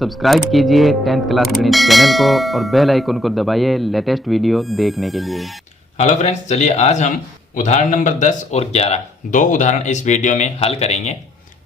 Subscribe कीजिए 10th class गणित channel को और बेल आइकन को दबाइए लेटेस्ट वीडियो देखने के लिए। हेलो फ्रेंड्स, चलिए आज हम उदाहरण नंबर 10 और 11 दो उदाहरण इस वीडियो में हल करेंगे।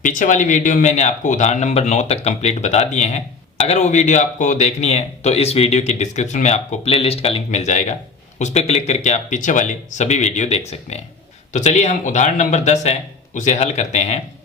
पीछे वाली वीडियो में मैंने आपको उदाहरण नंबर 9 तक कंप्लीट बता दिए हैं। अगर वो वीडियो आपको देखनी है तो इस वीडियो की डिस्क्रिप्शन में आपको प्लेलिस्ट का लिंक मिल जाएगा, उस पर क्लिक करके आप पीछे वाली सभी वीडियो देख सकते हैं। तो चलिए हम उदाहरण नंबर 10 है उसे हल करते हैं।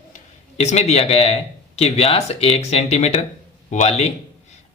इसमें दिया गया है कि व्यास 1 सेंटीमीटर वाली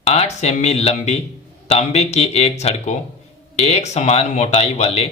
8 सेमी लंबी तांबे की एक छड़ को एक समान मोटाई वाले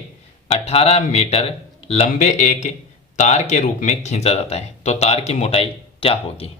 18 मीटर लंबे एक तार के रूप में खींचा जाता है। तो तार की मोटाई क्या होगी?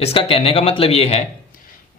इसका कहने का मतलब ये है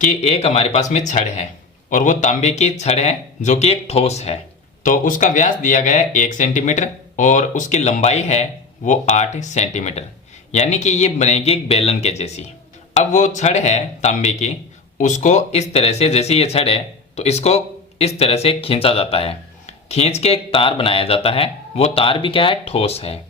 कि एक हमारे पास में छड़ है और वो तांबे की छड़ है जो कि एक ठोस है। तो उसका व्यास दिया गया है 1 सेंटीमीटर और उसकी लंबाई है वो 8 सेंटीमीटर, यानी कि ये बनेगी एक बेलन के जैसी। अब वो छड़ है तांबे की, उसको इस तरह से, जैसे ये छड़ है तो इसको इस तरह से खींचा जाता है, खींच के एक तार बनाया जाता है। वो तार भी क्या है? ठोस है।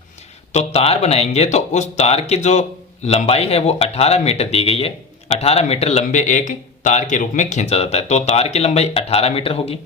तो तार बनाएंगे तो उस तार की जो लंबाई है वो 18 मीटर दी गई है। 18 मीटर लंबे एक तार के रूप में खींचा जाता है। तो तार की लंबाई 18 मीटर होगी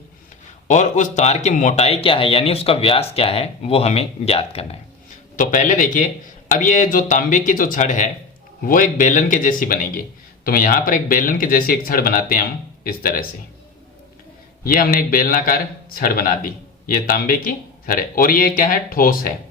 और उस तार की मोटाई क्या है, यानी उसका व्यास क्या है, वो हमें ज्ञात करना है। तो पहले देखिए, अब ये जो तांबे की जो छड़ है वो एक बेलन के जैसी बनेगी। तो मैं यहाँ पर एक बेलन के जैसी एक छड़ बनाते हैं हम इस तरह से। ये हमने एक बेलनाकार छड़ बना दी, ये तांबे की छड़ है और ये क्या है? ठोस है।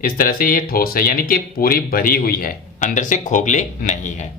इस तरह से ये ठोस है, यानी कि पूरी भरी हुई है, अंदर से खोखले नहीं है।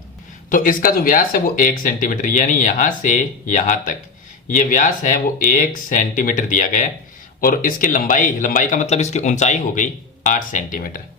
तो इसका जो व्यास है वो 1 सेंटीमीटर, यानी यहाँ से यहाँ तक ये व्यास है वो 1 सेंटीमीटर दिया गया है। और इसकी लंबाई का मतलब इसकी ऊंचाई हो गई 8 सेंटीमीटर।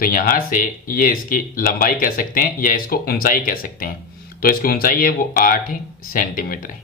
तो यहाँ से ये इसकी लंबाई कह सकते हैं या इसको ऊंचाई कह सकते हैं। तो इसकी ऊंचाई है वो 8 सेंटीमीटर है।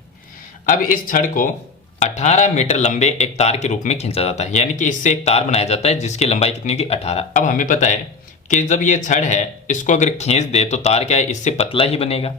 अब इस छड़ को 18 मीटर लंबे एक तार के रूप में खींचा जाता है, यानी कि इससे एक तार बनाया जाता है जिसकी लंबाई कितनी होगी? 18। अब हमें पता है कि जब ये छड़ है इसको अगर खींच दे तो तार क्या है? इससे पतला ही बनेगा।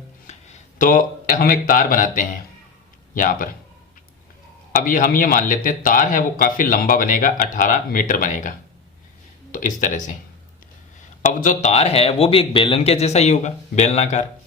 तो हम एक तार बनाते हैं यहाँ पर। अब ये हम ये मान लेते हैं तार है वो काफ़ी लंबा बनेगा, 18 मीटर बनेगा। तो इस तरह से अब जो तार है वो भी एक बेलन के जैसा ही होगा, बेलनाकार।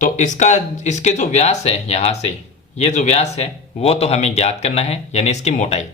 तो इसके जो व्यास है, यहाँ से ये जो व्यास है वो तो हमें ज्ञात करना है, यानी इसकी मोटाई।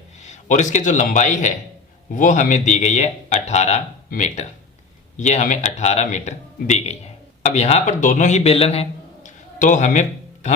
और इसकी जो लंबाई है वो हमें दी गई है 18 मीटर। ये हमें 18 मीटर दी गई है। अब यहाँ पर दोनों ही बेलन हैं तो हम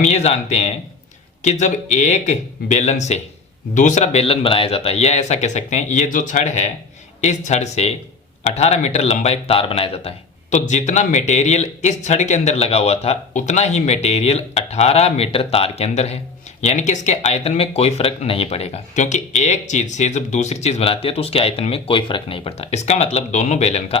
ये जानते हैं कि जब एक बेलन से दूसरा बेलन बनाया जाता है, या ऐसा कह सकते हैं ये जो छड़ है इस छड़ से 18 मीटर लंबा एक तार बनाया जाता है। तो जितना मटेरियल इस छड़ के अंदर लगा हुआ था उतना ही मटेरियल 18 मीटर तार के अंदर है, यानी कि इसके आयतन में कोई फर्क नहीं पड़ेगा, क्योंकि एक चीज से जब दूसरी चीज बनाती है तो उसके आयतन में कोई फर्क नहीं पड़ता। इसका मतलब दोनों बेलन का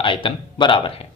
आयतन बराबर है।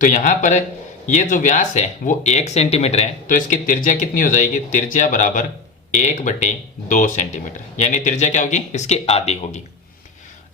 तो यहाँ पर ये जो व्यास है वो 1 सेंटीमीटर है, तो इसकी त्रिज्या कितनी हो जाएगी? त्रिज्या बराबर 1/2 सेंटीमीटर, यानी त्रिज्या क्या होगी? इसकी आधी होगी।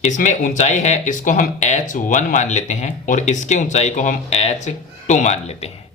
इसमें ऊंचाई है, इसको हम h1 मान लेते हैं और इसके ऊंचाई को हम h2 मान लेते हैं।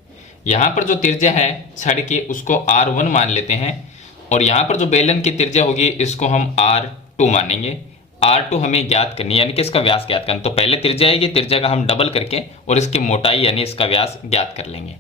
यहाँ पर जो त्रिज्या है छड़ की उसको r1 मान लेते हैं और यहाँ पर जो बेलन की त्रिज्या होगी इसको हम r2 मानेंगे। r2 हमें ज्ञात करनी है, यानी कि इसका व्यास ज्ञात करना। तो पहले त्रिज्या आएगी, त्रिज्या का हम डबल करके और इसकी मोटाई यानी इसका व्यास ज्ञात कर लेंगे।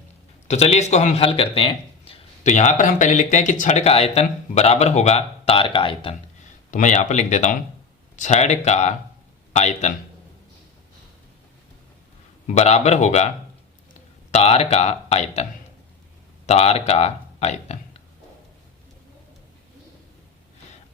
तो चलिए इसको हम हल करते हैं। तो यहाँ पर हम पहले लिखते हैं कि छड़ का आयतन बराबर होगा तार का आयतन। तो मैं यहाँ पर लिख देता हूँ छड़ का आयतन बराबर होगा तार का आयतन। तार का आयतन।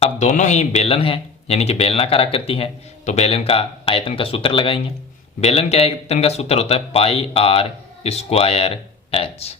अब दोनों ही बेलन है, यानी कि बेलनाकार आकृति है, तो बेलन का आयतन का सूत्र लगाएंगे। बेलन के आयतन का सूत्र होता है πr²h।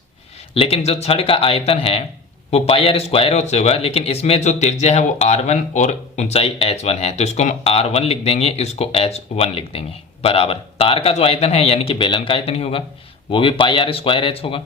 लेकिन जो छड़ का आयतन है वो πr² होगा, लेकिन इसमें जो त्रिज्या है वो r1 और ऊंचाई h1 है, तो इसको हम r1 लिख देंगे, इसको h1 लिख देंगे। बराबर तार का जो आयतन है यानी कि बेलन का आयतन ही होगा, वो भी πr² होगा,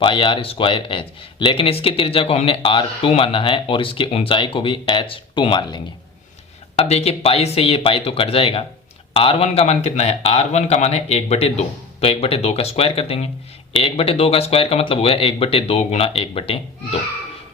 πr²h। लेकिन इसकी त्रिज्या को हमने r2 माना है और इसकी ऊंचाई को भी h2 मान लेंगे। अब देखिए पाई से ये पाई तो कट जाएगा। r1 का मान कितना है? r1 का मान है 1/2, तो 1/2 का स्क्वायर कर देंगे। 1/2 का स्क्वायर का मतलब हुआ 1/2 गुणा 1/2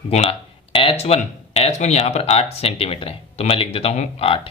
गुणा h1 यहाँ पर 8 सेंटीमीटर है, तो मैं लिख देता हूँ 8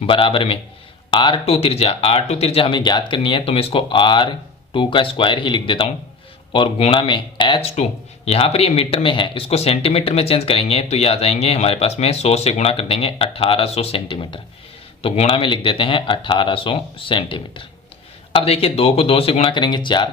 बराबर में r2 त्रिज्या हमें ज्ञात करनी है, तो मैं इसको r2 का स्क्वायर ही लिख देता हूँ और गुणा में H2, यहाँ पर ये मीटर में है, इसको सेंटीमीटर में चेंज करेंगे तो ये आ जाएंगे हमारे पास में 100 से गुणा कर देंगे 1800 सेंटीमीटर। तो गुणा में लिख देते हैं 1800 सेंटीमीटर। अब देखिए 2 को 2 से गुणा करेंगे 4,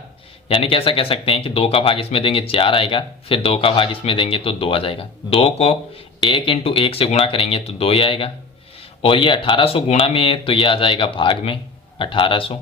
यानी कि ऐसा कह सकते हैं कि 2 का भाग इसमें देंगे 4 आएगा, फिर 2 का भाग इसमें देंगे तो 2 आ जाएगा। 2 को 1 × 1 से गुणा करेंगे तो 2 ही आएगा, और ये 1800 गुणा में है तो ये आ जाएगा भाग में 1800,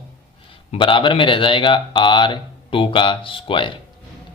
बराबर में रह जाएगा R2 का स्क्वायर,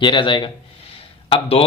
ये रह जाएगा। अब 2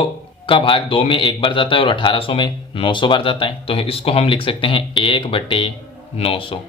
का भाग 2 में 1 बार जाता है और 1800 में 900 बार जाता है, तो इसको हम लिख सकते हैं 1/900,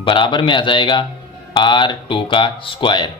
बराबर में आ जाएगा R2 का स्क्वायर।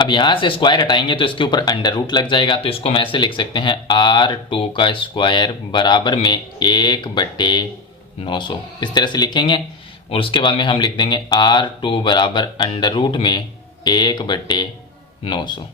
अब यहाँ से स्क्वायर हटाएंगे तो इसके ऊपर अंडर रूट लग जाएगा, तो इसको हम ऐसे लिख सकते हैं R2 का स्क्वायर बराबर में 1/900, इस तरह से लिखेंगे। और उसके बाद में हम लिख देंगे R2 बराबर अंडर रूट में 1/900।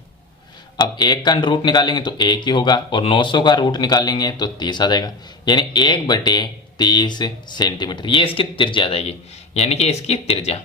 अब 1 का अंडर रूट निकालेंगे तो 1 ही होगा, और 900 का रूट निकालेंगे तो 30 आ जाएगा, यानी 1/30 सेंटीमीटर। ये इसकी त्रिज्या आ जाएगी, यानी कि इसकी त्रिज्या।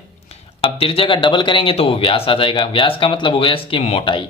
अब त्रिज्या का डबल करेंगे तो वो व्यास आ जाएगा। व्यास का मतलब हो गया इसकी मोटाई।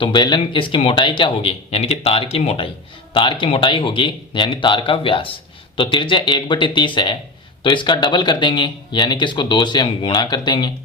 तो बेलन इसकी मोटाई क्या होगी, यानी कि तार की मोटाई। तार की मोटाई होगी यानी तार का व्यास। तो त्रिज्या 1/30 है, तो इसका डबल कर देंगे, यानी कि इसको 2 से हम गुणा कर देंगे।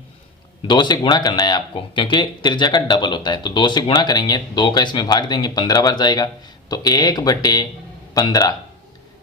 2 से गुणा करना है आपको, क्योंकि त्रिज्या का डबल होता है। तो 2 से गुणा करेंगे, 2 का इसमें भाग देंगे, 15 बार जाएगा, तो 1/15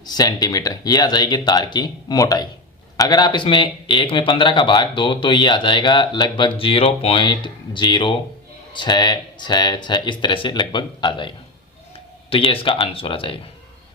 सेंटीमीटर ये आ जाएगी तार की मोटाई। अगर आप इसमें 1 में 15 का भाग दो तो ये आ जाएगा लगभग 0.0666, इस तरह से लगभग आ जाएगा। तो ये इसका आंसर आ जाएगा।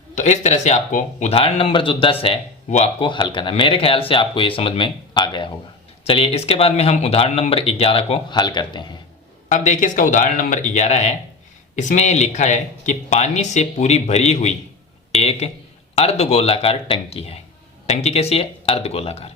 तो इस तरह से आपको उदाहरण नंबर जो 10 है वो आपको हल करना है। मेरे ख्याल से आपको ये समझ में आ गया होगा। चलिए इसके बाद में हम उदाहरण नंबर 11 को हल करते हैं। अब देखिए इसका उदाहरण नंबर 11 है। इसमें लिखा है कि पानी से पूरी भरी हुई एक अर्धगोलाकार टंकी है। टंकी कैसी है, अर्धगोलाकार।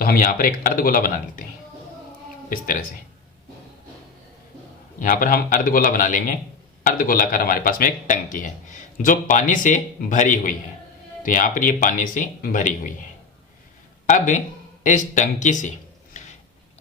तो हम यहाँ पर एक अर्धगोला बना लेते हैं इस तरह से। यहाँ पर हम अर्धगोला बना लेंगे। अर्धगोलाकार हमारे पास में एक टंकी है जो पानी से भरी हुई है। तो यहाँ पर ये पानी से भरी हुई है। अब इस टंकी से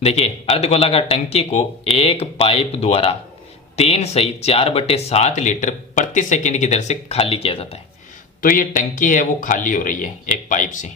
देखिए अर्धगोलाकार टंकी को एक पाइप द्वारा 3/4/7 लीटर प्रति सेकंड की दर से खाली किया जाता है। तो ये टंकी है वो खाली हो रही है एक पाइप से।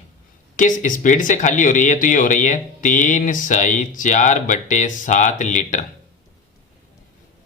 किस स्पीड से खाली हो रही है, तो ये हो रही है 3/4/7 लीटर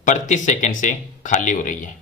प्रति सेकंड से खाली हो रही है।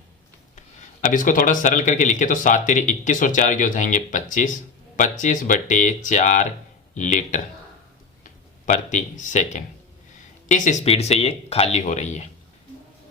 अब इसको थोड़ा सरल करके लिखे तो 7 तेरी 21 और 4 हो जाएंगे 25, 25/4 लीटर प्रति सेकंड। इस स्पीड से ये खाली हो रही है।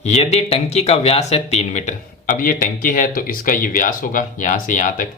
यदि टंकी का व्यास है 3 मीटर, अब ये टंकी है तो इसका ये व्यास होगा, यहाँ से यहाँ तक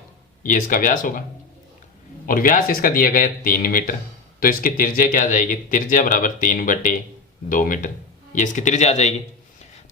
ये इसका व्यास होगा, और व्यास इसका दिया गया है 3 मीटर। तो इसकी त्रिज्या क्या आ जाएगी, त्रिज्या बराबर 3/2 मीटर, ये इसकी त्रिज्या आ जाएगी।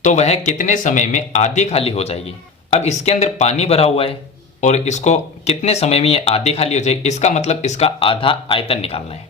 तो वह कितने समय में आधी खाली हो जाएगी। अब इसके अंदर पानी भरा हुआ है और इसको कितने समय में ये आधी खाली हो जाएगी, इसका मतलब इसका आधा आयतन निकालना है।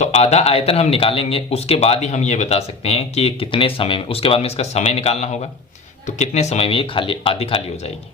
तो आधा आयतन हम निकालेंगे, उसके बाद ही हम ये बता सकते हैं कि कितने समय में, उसके बाद में इसका समय निकालना होगा। तो कितने समय में ये आधी खाली हो जाएगी।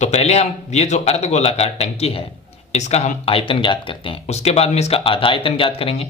तो पहले हम ये जो अर्धगोलाकार टंकी है इसका हम आयतन ज्ञात करते हैं, उसके बाद में इसका आधा आयतन ज्ञात करेंगे,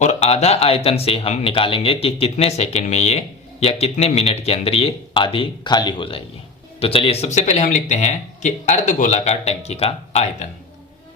और आधा आयतन से हम निकालेंगे कि कितने सेकंड में ये या कितने मिनट के अंदर ये आधी खाली हो जाएगी। तो चलिए सबसे पहले हम लिखते हैं कि अर्धगोलाकार टंकी का आयतन।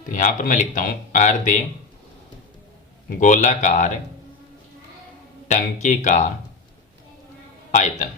तो यहाँ पर मैं लिखता हूँ अर्धगोलाकार टंकी का आयतन।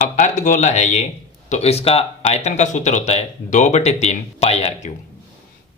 अब अर्धगोला है ये, तो इसका आयतन का सूत्र होता है 2/3 πr³।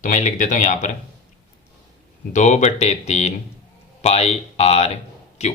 तो मैं लिख देता हूँ यहाँ पर 2/3 πr³।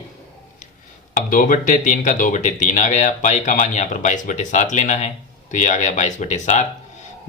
अब 2/3 का 2/3 आ गया, पाई का मान यहाँ पर 22/7 लेना है, तो ये आ गया 22/7।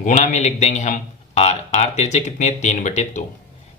गुणा में लिख देंगे हम r त्रिज्या कितनी है 3/2।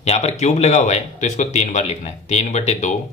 यहाँ पर क्यूब लगा हुआ है तो इसको 3 बार लिखना है, 3/2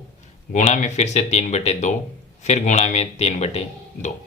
गुणा में फिर से 3/2 फिर गुणा में 3/2।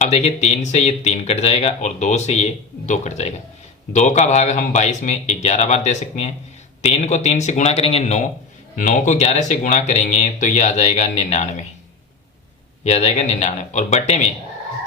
अब देखिए 3 से ये 3 कट जाएगा और 2 से ये 2 कट जाएगा। 2 का भाग हम 22 में 11 बार दे सकते हैं। 3 को 3 से गुणा करेंगे 9, 9 को 11 से गुणा करेंगे तो ये आ जाएगा 99, ये आ जाएगा 99। और बट्टे में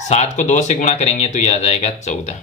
7 को 2 से गुणा करेंगे तो ये आ जाएगा 14,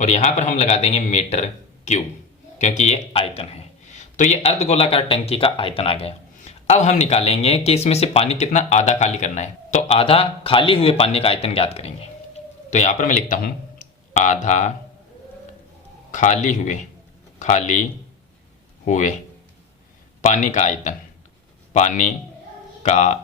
और यहाँ पर हम लगा देंगे मीटर क्यूब क्योंकि ये आयतन है। तो ये अर्धगोलाकार टंकी का आयतन आ गया। अब हम निकालेंगे कि इसमें से पानी कितना आधा खाली करना है। तो आधा खाली हुए पानी का आयतन ज्ञात करेंगे। तो यहाँ पर मैं लिखता हूँ आधा खाली हुए पानी का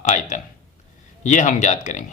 आयतन, ये हम ज्ञात करेंगे।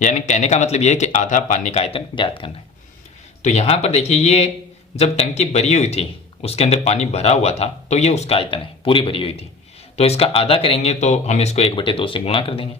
यानी कहने का मतलब ये है कि आधा पानी का आयतन ज्ञात करना है। तो यहाँ पर देखिए, ये जब टंकी भरी हुई थी, उसके अंदर पानी भरा हुआ था, तो ये उसका आयतन है, पूरी भरी हुई थी। तो इसका आधा करेंगे तो हम इसको 1/2 से गुणा कर देंगे।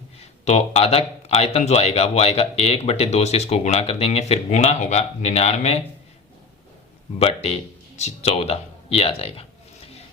तो आधा आयतन जो आएगा वो आएगा 1/2 से इसको गुणा कर देंगे, फिर गुणा होगा 99/14, ये आ जाएगा।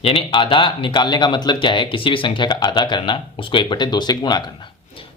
यानी आधा निकालने का मतलब क्या है, किसी भी संख्या का आधा करना, उसको 1/2 से गुणा करना।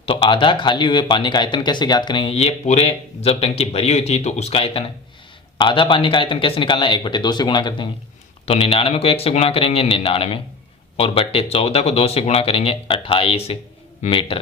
तो आधा खाली हुए पानी का आयतन कैसे ज्ञात करेंगे, ये पूरे जब टंकी भरी हुई थी तो उसका आयतन है। आधा पानी का आयतन कैसे निकालना है, 1/2 से गुणा कर देंगे। तो 99 को 1 से गुणा करेंगे 99, और 14 को 2 से गुणा करेंगे 28 मीटर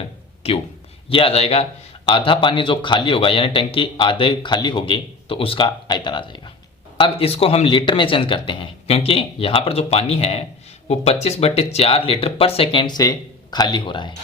क्यूब। ये आ जाएगा आधा पानी जो खाली होगा, यानी टंकी आधे खाली होगी तो उसका आयतन आ जाएगा। अब इसको हम लीटर में चेंज करते हैं, क्योंकि यहाँ पर जो पानी है वो 25/4 लीटर पर सेकेंड से खाली हो रहा है।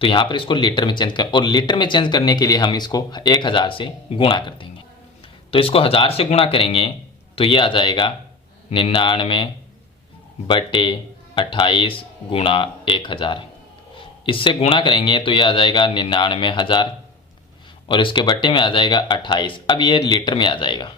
तो यहाँ पर इसको लीटर में चेंज कर, और लीटर में चेंज करने के लिए हम इसको 1000 से गुणा कर देंगे। तो इसको 1000 से गुणा करेंगे तो ये आ जाएगा 99/28 गुणा 1000। इससे गुणा करेंगे तो ये आ जाएगा 99,000, और इसके बट्टे में आ जाएगा 28। अब ये लीटर में आ जाएगा,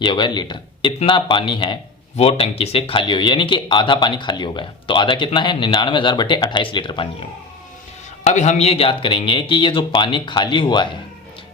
ये हो गया लीटर। इतना पानी है वो टंकी से खाली हुई, यानी कि आधा पानी खाली हो गया। तो आधा कितना है, 99,000/28 लीटर पानी है। अब हम ये ज्ञात करेंगे कि ये जो पानी खाली हुआ है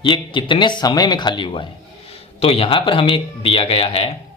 ये कितने समय में खाली हुआ है। तो यहाँ पर हमें दिया गया है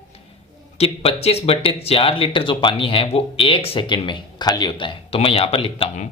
कि 25/4 लीटर जो पानी है वो 1 सेकेंड में खाली होता है। तो मैं यहाँ पर लिखता हूँ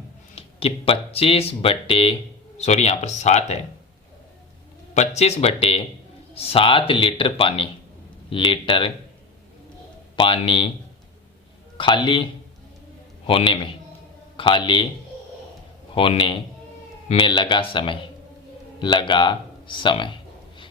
कि 25 यहाँ पर 7 है, 25/7 लीटर पानी खाली होने में लगा समय।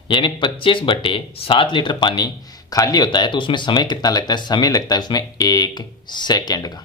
यानी 25/7 लीटर पानी खाली होता है तो उसमें समय कितना लगता है, समय लगता है उसमें 1 सेकेंड का,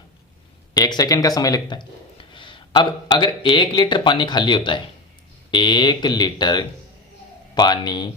1 सेकेंड का समय लगता है। अब अगर 1 लीटर पानी खाली होता है, 1 लीटर पानी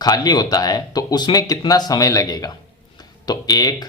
खाली होता है तो उसमें कितना समय लगेगा, तो 1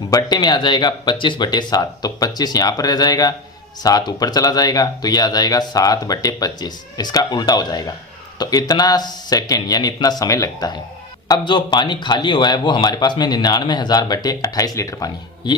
बट्टे में आ जाएगा 25/7, तो 25 यहाँ पर रह जाएगा, 7 ऊपर चला जाएगा, तो ये आ जाएगा 7/25, इसका उल्टा हो जाएगा। तो इतना सेकेंड यानी इतना समय लगता है। अब जो पानी खाली हुआ है वो हमारे पास में 99,000/28 लीटर पानी है। ये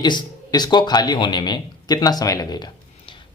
इसको खाली होने में कितना समय लगेगा,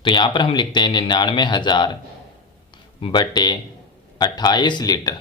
तो यहाँ पर हम लिखते हैं 99,000/28 लीटर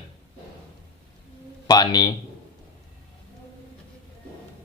पानी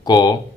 को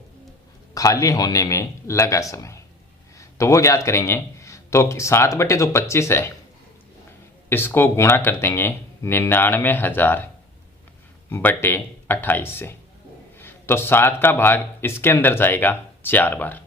खाली होने में लगा समय। तो वो ज्ञात करेंगे। तो 7/25 है, इसको गुणा कर देंगे 99,000/28 से। तो 7 का भाग इसके अंदर जाएगा 4 बार,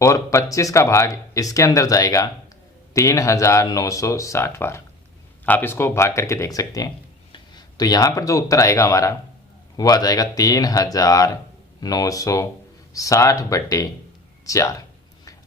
और 25 का भाग इसके अंदर जाएगा 3,960 बार। आप इसको भाग करके देख सकते हैं। तो यहाँ पर जो उत्तर आएगा हमारा वो आ जाएगा 3,960/4।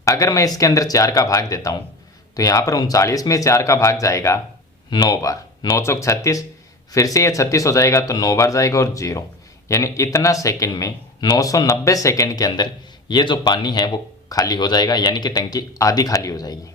अगर मैं इसके अंदर 4 का भाग देता हूँ तो यहाँ पर 39 में 4 का भाग जाएगा 9 बार, 9 चौक 36, फिर से ये 36 हो जाएगा तो 9 बार जाएगा और 0, यानी इतना सेकंड में 990 सेकंड के अंदर ये जो पानी है वो खाली हो जाएगा, यानी कि टंकी आधी खाली हो जाएगी।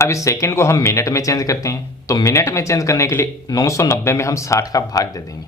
अब इस सेकंड को हम मिनट में चेंज करते हैं। तो मिनट में चेंज करने के लिए 990 में हम 60 का भाग दे देंगे,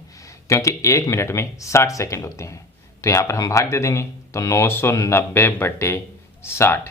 क्योंकि 1 मिनट में 60 सेकंड होते हैं। तो यहाँ पर हम भाग दे देंगे, तो 990/60।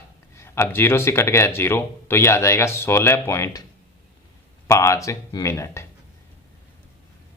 अब 0 से कट गया 0, तो ये आ जाएगा 16.5 मिनट।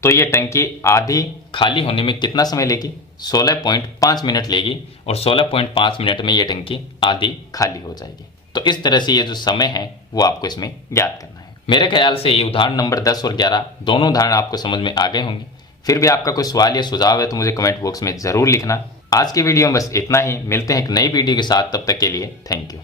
तो ये टंकी आधी खाली होने में कितना समय लेगी, 16.5 मिनट लेगी, और 16.5 मिनट में ये टंकी आधी खाली हो जाएगी। तो इस तरह से ये जो समय है वो आपको इसमें ज्ञात करना है। मेरे ख्याल से ये उदाहरण नंबर 10 और 11 दोनों उदाहरण आपको समझ में आ गए होंगे। फिर भी आपका कोई सवाल या सुझाव है तो मुझे कमेंट बॉक्स में ज़रूर लिखना। आज की वीडियो में बस इतना ही। मिलते हैं एक नई वीडियो के साथ, तब तक के लिए थैंक यू।